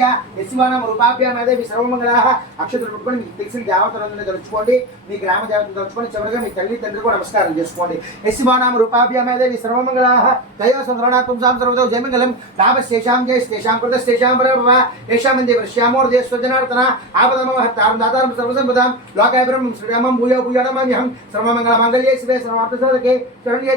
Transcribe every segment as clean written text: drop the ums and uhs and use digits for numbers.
దేవతస్య యస్వానామ రూపాభ్యామేదేవి సర్వమంగళాః అక్షతలు పట్టుకొని మీకు తెలిసిన దేవతలందరినీ తలుచుకోండి, మీ గ్రామ దేవతను తలుచుకొని చివరిగా మీ తల్లి తండ్రి కూడా నమస్కారం చేసుకోండి. యస్వానామ రూపాభ్యామేదేవి సర్వమంగళాః తయో సంధ్రణాత్మసాం సర్వదో జయమంగళం లాభశేషాం జయస్తేషాం కృతస్తేషాం పరమః ఏషామందే వర్ష్యామోర్దే స్వజనార్దన ఆపదమహత్తారం దాతారం సర్వసంపదాం లోకాయ బ్రహ్మం శ్రీరామం భూయో భూయో నమామ్యహం సర్వమంగళమంగళ్యే శివే సర్వార్థసాధకే శరణ్యే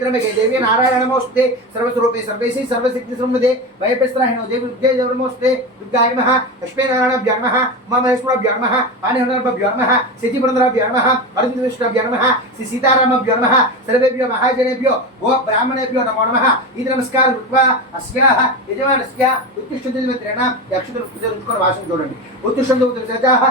త్ర్యంబకే దేవి నారాయణ నమోస్తుతే సర్వస్వరూపే సర్వేసి సర్వశక్తి సంపదే భయప్రస్త్రాహిణో దేవి దుర్గే నమోస్తుతే దుర్గాయ నమః లక్ష్మీనారాయణాభ్యో నమః ఉమామహేశ్వరాభ్యో నమః పాణిహరణాభ్యో నమః సిద్ధిపురంధరాభ్యో నమః అరుంధవిష్ణాభ్యో నమః శ్రీ సీతారామాభ్యో నమః సర్వేభ్యో మహాజనేభ్యో గో బ్రాహ్మణేభ్యో నమో నమః ఇది నమస్కారం కృత్వా అస్యాః యజమానస్య ఉత్తిష్టమిత్రేణ అక్షతలు పూజలుకొని వాసన చూడండి. ఉత్తిష్టంతో సజాః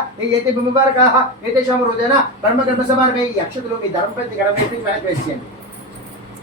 ఏతే బింబకాః ఏతేషాం రోజేన బ్రహ్మకర్మ సమారమే ఈ అక్షతలు మీ ధర్మప్రతి గణపతి వెనక్కి వేసేయండి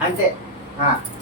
అంతే.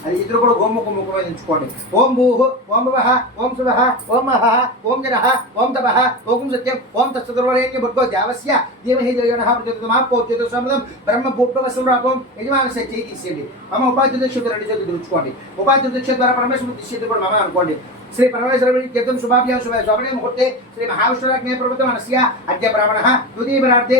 అది ఇద్దరు కూడా గోముఖ ముఖమే ఎంచుకోండి. ఓం భూః ఓం భువః ఓం శుభః ఓం మహః ఓం జనః ఓం తపః ఓం సత్యం ఓం తత్సర్వరేణ్య భర్గో దేవస్య ధీమహి ధియోయోనః ప్రచోదయాత్ పోత్యోతసమదం బ్రహ్మ భూత్వసంరాపం యజమానస్య చేయి తీసేయండి. మమ ఉపాధ్యక్షత రెండు చేతులు దులుచుకోండి. ఉపాధ్యక్షత ద్వారా పరమేశ్వరుడు తీసేది కూడా మమ అనుకోండి. శ్రీ పరమేశ్వరుడి కీర్తం శుభాభ్యాం శుభ శోభనే ముహూర్తే శ్రీ మహావిష్ణురాజ్ఞే ప్రభుత్వం అనస్య అద్య బ్రాహ్మణః ద్వితీయపరార్థే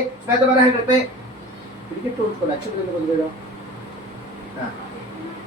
శ్వేతవరః కృతే క్రికెట్ ఉంచుకోండి. అక్షతలు వదిలేయడం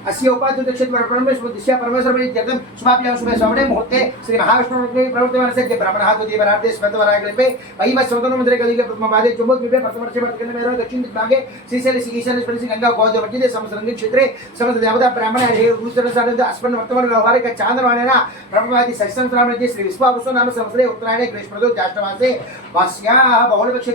अस्य उपाध्यक्षेत्र परमेश्वर दिशा परमेश्वर जगदम शुभाभ्याम शुभ श्रवणे मुहूर्ते श्री महाविष्णु प्रवर्तमानस्य ब्राह्मणः द्वितीयपरार्धे स्मृतवराग्लिपे वैव स्वतंत्र मंदिरे कलिगे प्रथमपादे चुम्बकद्वीपे प्रथमवर्षे वर्तकन्मेरो दक्षिण दिग्भागे श्रीशैल ईशान्य स्पर्शि गंगा गोदावरी मध्ये समस्तरंगे क्षेत्रे समस्त देवता ब्राह्मण गुरुचरणसारद अस्मन् वर्तमान व्यवहारिक चांद्रमानेन ब्रह्मवादी सहस्रनाममध्ये श्री विश्वावसु नाम संवत्सरे उत्तरायणे ग्रीष्मऋतौ ज्येष्ठमासे वास्याः बहुलपक्षे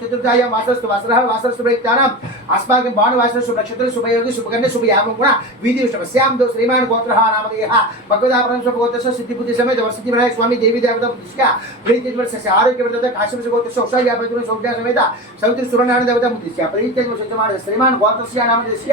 चतुर्थायां वासरस्तु वासरः वासरस्तु प्रयुक्तानाम् अस्माकं भानुवासरः शुभनक्षत्रे शुभयोगे शुभकर्णे शुभयामं गुण विधि श्याम दो श्रीमान गोत्रः नामधेयः भगवदापरं स्वगोत्रस्य सिद्धिबुद्धि समेत वसति विनायक स्वामी देवी देवता बुद्धिष्का प्रीतिवर्षस्य आरोग्यवर्धक काश्यप गोत्रस्य औषध्यापतिं सौख्या समेत सौत्री सुरनारायण देवता बुद्धिष्का प्रीतिवर्षस्य श्रीमान गोत्रस्य नामधेयस्य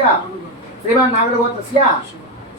श्रीमान नागड़ गोत्रस्य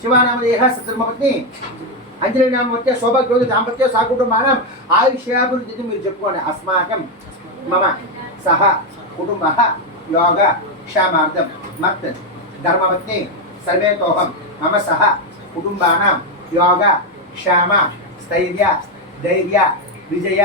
शिवा नामधेयः सत्रमपत्नी अंजलि नामवत्य सौभाग्योगि दाम्पत्य साकुटुंबानाम् आयुष्याभिवृद्धिं మీరు చెప్పుకోండి. अस्माकं मम सह कुटुंबः योग क्षामार्थं मत् धर्मपत्नी सर्वेतोहम मम सह कुटुंबानां योग क्षाम स्थैर्य धैर्य विजय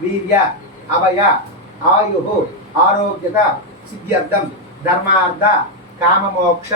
वीर्य अभय आयुः आरोग्यता सिद्ध्यर्थं धर्मार्थ काममोक्ष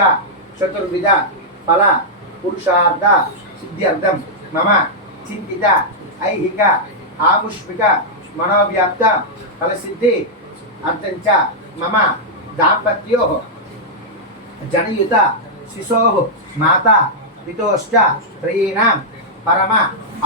चतुर्विध फल पुरुषार्थ सिद्ध्यर्थं मम चिंतित ऐहिक आमुष्मिक मनोव्याप्त फलसिद्धि अर्थंच मम दाम्पत्योः जनयुत शिशोः माता पितोश्च त्रयीणां परम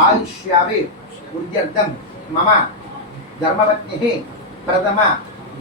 आयुष्याभिवृद्ध्यर्थं मम धर्मपत्निः प्रथम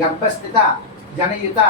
गर्भस्थित जनयुत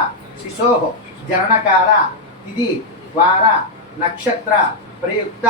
शिशोः जननकाल तिथि वार नक्षत्र प्रयुक्त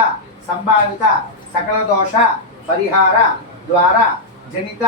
संभावित सकल दोष परिहार द्वारा जनित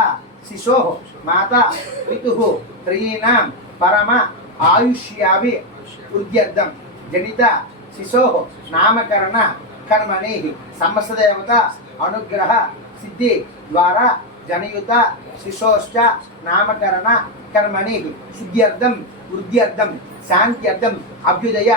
शिशोः माता पितुः त्रयीणां परम आयुष्याभिवृद्ध्यर्थं जनित शिशोः नामकरण कर्मणि समस्त देवता अनुग्रह सिद्धि द्वारा जनयुत शिशोश्च नामकरण कर्मणि शुद्ध्यर्थं वृद्ध्यर्थं शान्त्यर्थं अभ्युदय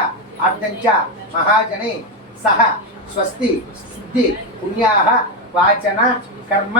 अर्थंच महाजने सह स्वस्ति शुद्धि पुण्याः वाचन कर्म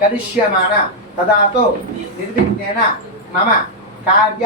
करिष्यमाण तदातो निर्विघ्नेन मम कार्य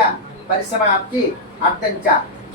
परिसमाप्ति अर्थंच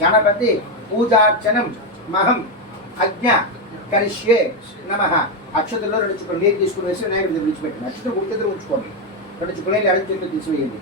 गणपति पूजार्चनम महम अज्ञ करिष्ये नमः. అక్షతల్లో రెండు చుక్కలు నీరు తీసుకుని వేసి వినాయకుడి దగ్గర విడిచిపెట్టండి. అక్షతలు గుర్తెదురు ఉంచుకోండి. రెండు చుక్కలు ఎడమ చేతిలో తీసివేయండి.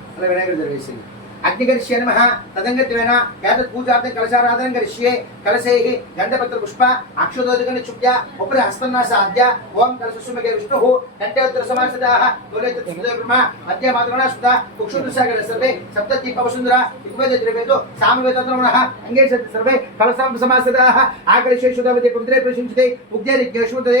అలా వినాయకుడి దగ్గర వేసేయండి. अग्निकरिष्ये नमः तदंगत्वेन एतत् पूजार्थं कलशाराधनं करिष्ये. कलशैः गन्धपत्र पुष्प अक्षतोदकं चुक्त्या उपरि हस्तन्नासाद्य ओम कलशस्वमेके विष्णुः कंठे उत्तरसमासिताः तोले तत्सुब्रह्मा मध्ये मातृगणा सुता कुक्षुदृशागरे सर्वे सप्तति पवसुन्दरा इत्वेदद्रवेदो सामवेदतनमनः अंगे सर्वे कलशं समासिताः आकर्षे शुद्धवते पुत्रे प्रशंसिते उग्रे रिज्ञेषुते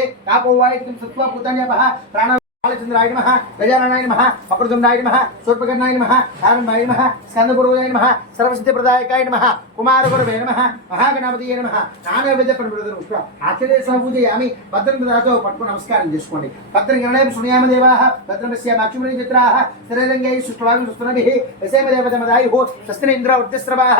तापो वायितं सत्त्वा पूतान्यपः प्राण బాలచంద్రాయ నమః గజాననాయ నమః వక్రతుండాయ నమః శూర్పకర్ణాయ నమః ఆరంభాయ నమః స్కందపూర్వజాయ నమః సర్వసిద్ధిప్రదాయకాయ నమః కుమారగురవే నమః మహాగణపతియే నమః నానావిధ ప్రబుద్ధులు ఆచరే పూజయామి భద్రం దాతో పట్టుకుని నమస్కారం చేసుకోండి. భద్రం గణేన శృణుయామ దేవాః భద్రం పశ్యామ అక్షుమణి చిత్రాః స్థిరరంగై సుష్ఠవాగ సుస్తనభిః యసేమ దేవతమదాయుః స్వస్తిన ఇంద్ర వృద్ధిస్రవాః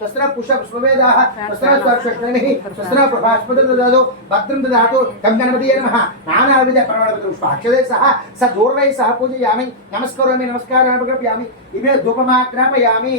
స్వస్తిన పుష్ప పుష్పవేదాః స్వస్తిన స్వర్షష్ఠమిః స్వస్తిన ప్రభాస్పదం దదాతు భద్రం దదాతు గం గణపతియే నమః నానావిధ ప్రబుద్ధులు అక్షరే సహ సదూర్వై సహ పూజయామి నమస్కరోమి నమస్కారాన్ని ప్రకృప్యామి ఇమే ధూపమాగ్రాపయామి.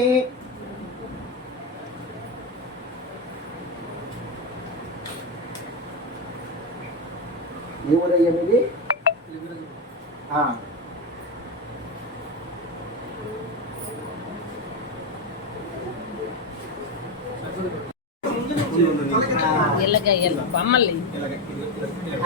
ఏ ఊరయ్య మీది?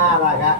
అలాగా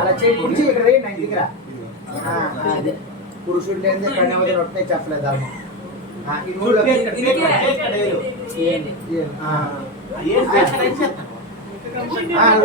అలా చేయి గురించి ఇక్కడ వేయండి ఆయన దగ్గర. అదే పురుషుడు లేని కన్యవతి రొట్టె చెప్పలేదు ధర్మం.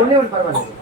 ఉండేవండి పర్వాలేదు.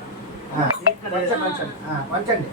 వంచండి.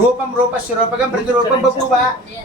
రూపం రూపస్య రూపకం ప్రతి రూపం బభూవ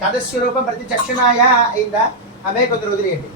తదస్య రూపం ప్రతి చక్షణాయ అయిందా? ఆమె కొద్ది వదిలేయండి.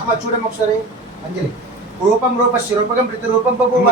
అమ్మ చూడమ్మ ఒకసారి అంజలి. రూపం రూపస్య రూపకం ప్రతి రూపం బభూవ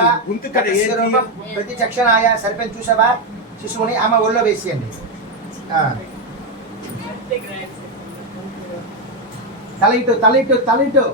తదస్య రూపం ప్రతి చక్షణాయ. సరిపోయింది చూసావా? శిశువుని అమ్మ ఒళ్ళో వేసేయండి. తల ఇటు తల ఇటు తల ఇటు.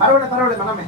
పర్వాలేదు మనమే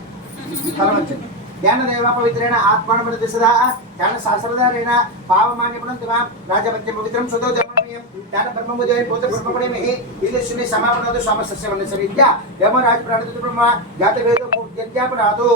తల వంచండి. ధ్యాన దేవ పవిత్రేణ ఆత్మాన ప్రతిసదా ధ్యాన శాస్త్రధారేణ పావమాన్యపురం దివాం రాజపత్యం పవిత్రం సుతో జమనీయం ధ్యాన బ్రహ్మముజయ పోత బ్రహ్మపణిమిః ఇదశ్ని సమాపనతో సమస్య సవిద్య దేవరాజ ప్రాణిత బ్రహ్మ జాత వేదో పూర్త్యజ్ఞాపనాతో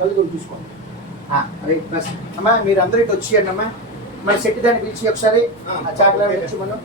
కలుగులు తీసుకోండి. రైట్ బస్ అమ్మ మీరు అందరూ ఇటు వచ్చేయండి అమ్మా. మరి శెట్టి దాన్ని పిలిచి ఒకసారి ఆ చాకలాగా వచ్చి మనం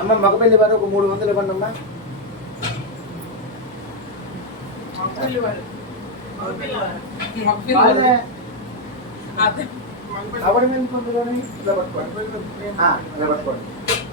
అమ్మ మగపల్లి వారు ఒక 300 ఇవ్వండి అమ్మా.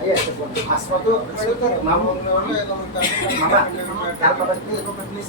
అయ్యా చెప్పండి. అస్మతు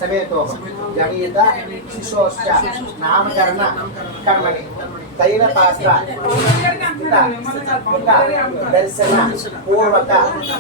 సమేతో జనీత శిశోశ్చ నామకరణ కర్మణి తైల పాత్ర దర్శన పూర్వక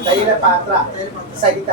తైల పాత్ర సహిత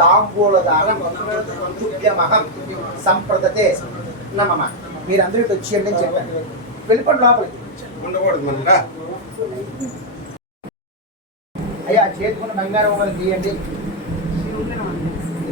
తాంబూలదానం తుభ్యమహం సంప్రదతే నమః. మీరందరూ ఇటు వచ్చేయండి అని చెప్పాను. వెళ్ళిపోండి లోపలికి. ఉండకూడదు మళ్ళీ. అయ్యా చేతుకున్న బంగారం వల్ల తీయండి.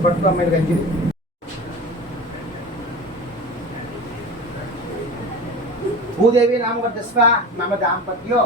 పట్టుకో అమ్మాయి గంజి. భూదేవి నామవర్ధస్వ మమ దాంపత్యో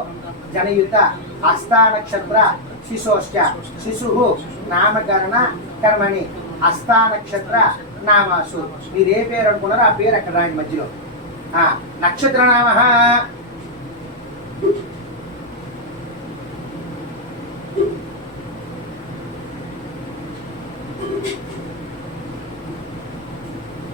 జనయుత హస్తా నక్షత్ర శిశోశ్చ శిశు నామకరణ కర్మణి హస్తా నక్షత్ర నామాసు. మీరు ఏ పేరు అనుకున్నారో ఆ పేరు అక్కడ రాయండి మధ్యలో. నక్షత్ర నామ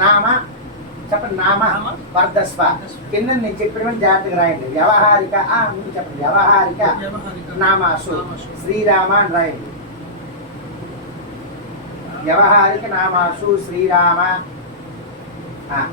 నామ చెప్పండి. నామ వర్ధస్వ. కింద నేను చెప్పిన జాగ్రత్తగా రాయండి. వ్యవహారిక ముందు చెప్పండి. వ్యవహారిక నామాసు శ్రీరామ అని రాయండి. వ్యవహారిక నామాసు శ్రీరామ.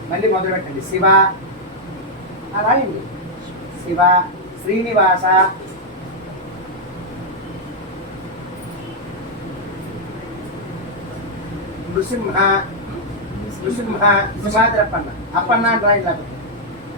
మళ్ళీ మొదలు పెట్టండి. శివ రాయండి. శివ శ్రీనివాస నృసింహ నృసింహ సింహాద్రప్పన్న అప్పన్న అని రాయండి.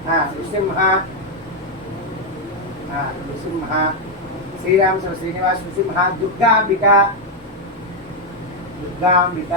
లేకపోతే నృసింహ నృసింహ శ్రీరామ శ్రీనివాస నృసింహ దుర్గాంబిక దుర్గాంబిక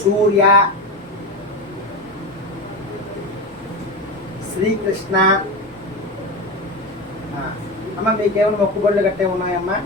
సూర్య శ్రీకృష్ణ. అమ్మ మీకేమైనా మొక్కుబడులు గట్టే ఉన్నాయమ్మా?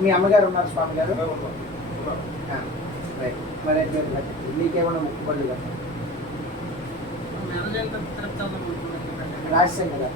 మీ అమ్మగారు ఉన్నారు స్వామి గారు? మరి మీకేమైనా మొక్కుబడులు గట్ట రాశాం కదా.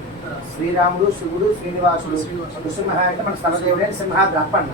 శ్రీరాముడు శివుడు శ్రీనివాసుడు నృసింహ అంటే మన స్థలదేవుడే సింహాద్రప్పన్న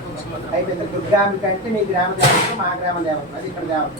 అయిపోయింది. దుర్గాంబిక అంటే మీ గ్రామ దేవత మా గ్రామ దేవత అది ఇక్కడ దేవత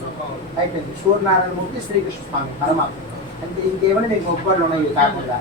అయిపోయింది. సూర్యనారాయణమూర్తి శ్రీకృష్ణ స్వామి పరమాత్మ. అంటే ఇంకేమైనా మీకు మొక్కుబడులు ఉన్నాయి కాకుండా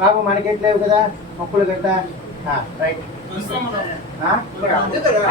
బాబు? మనకెట్లేవు కదా మొక్కులు గట్ట. రైట్.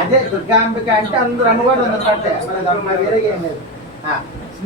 అదే దుర్గాంబిక అంటే అందరూ అమ్మవారు ఉన్నట్టే మరి వేరే ఏం లేదు.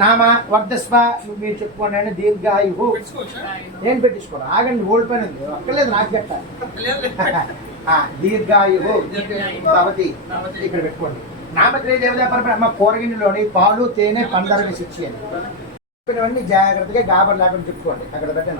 నామ వర్ధస్వ మీరు చెప్పుకోండి అంటే దీర్ఘాయు ఏం పెట్టించుకోండి ఆగండి ఓడిపోయిన ఉంది అక్కర్లేదు నాకు చెప్పాలి. దీర్ఘాయు భవతి ఇక్కడ పెట్టుకోండి. నామత్రే దేవతా పరమ కూరగిన్నెలోని పాలు తేనె పందర శిక్షి అని ఇవన్నీ జాగ్రత్తగా గాబర్ లేకుండా చెప్పుకోండి అక్కడ పెట్టండి.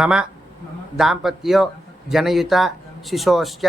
మమ దాంపత్యో జనయుత శిశోశ్చ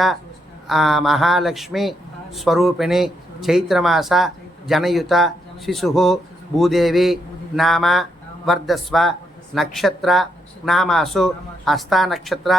మహాలక్ష్మి స్వరూపిణి చైత్రమాస జనయుత శిశు భూదేవి నామ వర్ధస్వ నక్షత్ర నామాసు హస్తా నక్షత్ర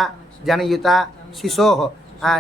జనయుత శిశో.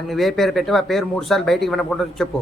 నువ్వే పేరు పెట్టావు ఆ పేరు 3 సార్లు బయటికి వినకుండా చెప్పు.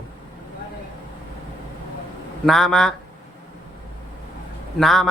నామ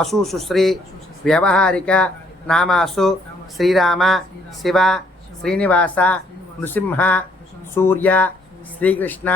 అసు సుశ్రీ వ్యవహారిక నామాసు శ్రీరామ శివ శ్రీనివాస నృసింహ సూర్య శ్రీకృష్ణ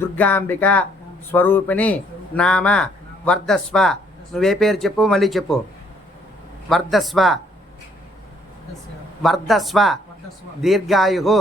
దుర్గాంబిక స్వరూపిణి నామ వర్ధస్వ. నువ్వే పేరు చెప్పు మళ్ళీ చెప్పు. వర్ధస్వ వర్ధస్వ దీర్ఘాయు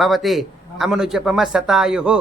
భవతి. అమ్మ నువ్వు చెప్పమ్మా. శతాయు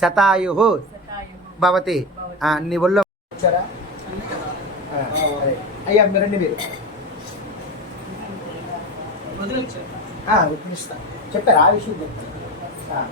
శతాయు భవతి. నీ ఒళ్ళో వచ్చారా అయ్యా మీరండి మీరు పిలుస్తా చెప్పారు ఆ విషయం చెప్తాను.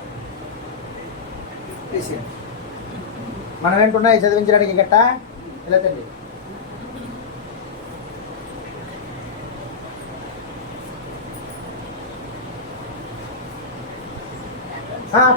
మనం ఏంటున్నాయి చదివించడానికి గట్ట ఇలా తండ్రి.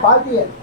పాలు తీయాలి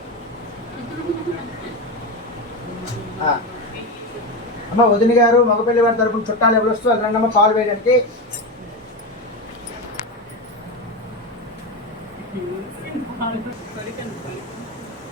అమ్మ. వదిన గారు మగపల్లి వారి తరపున చుట్టాలు ఎవరు వస్తూ వాళ్ళు రండమ్మ పాలు వేయడానికి.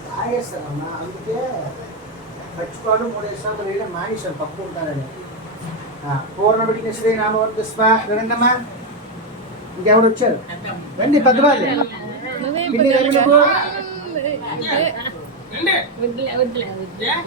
తాగేస్తానమ్మా అందుకే మర్చిపోవడం 3 సార్లు వేయడం మానేశాను తప్పు ఉంటారని. పూర్ణబడిన శ్రీరామవర్ధస్వ రండమ్మా. ఇంకెవరు వచ్చారు రండి పెద్దవాళ్ళు.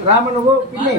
రామ నువ్వు పిన్ని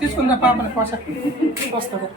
తీసుకున్న పాపని పోషక వస్తుంది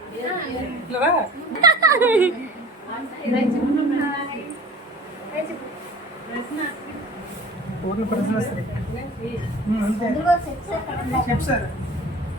లేదా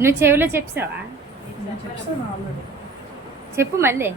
నువ్వు చెవిలో చెప్పావా? చెప్పు మళ్ళీ.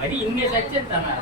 మరి ఇంగ్లీష్ వచ్చేస్తానా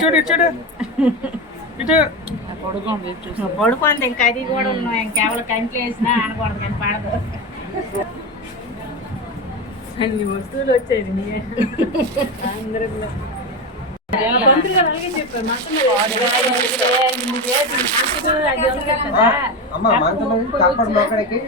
చూడు ఇటు ఇటు పడుకుంది ఇంకా అది కూడా ఉన్నాం ఇంకేవలం కంట్లు వేసినా అనకూడదు కానీ పడదు అన్ని వస్తువులు వచ్చేది అమ్మ మంతలో కాపాడు లోకడికి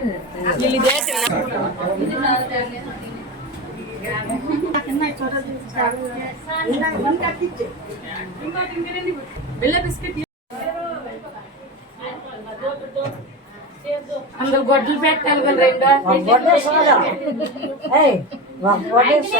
అందులో గొడ్లు పెట్టాలి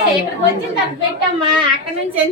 ఇక్కడికి వచ్చింది అది పెట్టమ్మా అక్కడ నుంచి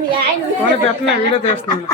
మీ ఆయన పెట్టిన వీడియో తీస్తున్నాను.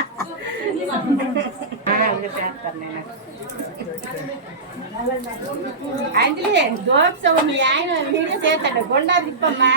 అంటే దోప మీ ఆయన వీడియో చేస్తాడు గుండా తిప్పమ్మా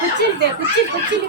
కుర్చీలు కుర్చీలు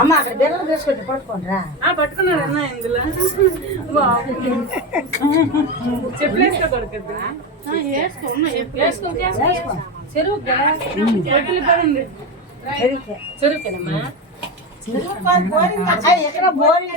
అమ్మ అక్కడ బెల్లం తీసుకొచ్చి పట్టుకోండిరా. పట్టుకున్నాడు అన్న ఇందులో చెప్పలేసుకో దొరకద్దు చెరువుకేనమ్మా ఎక్కడ బోరింగ్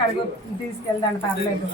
కడుగు తీసుకెళ్దాను పర్లేదు.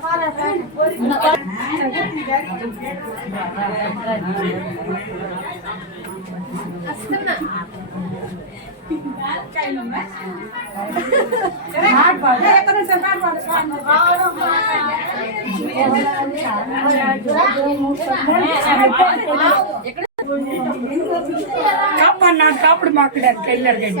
కాపాడు మాకు వెళ్ళారు కానీ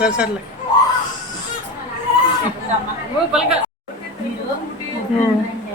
సరే సర్లే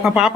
మా పాప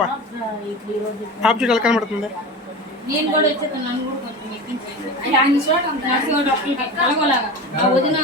పాప చూడాలి కనబడుతుంది. నేను కూడా వచ్చేది నన్ను కూడా కొంచెం ఎక్కించండి. అన్ని చోట నర్సింగ్ డాక్టర్కి కలగోలాగా వదిన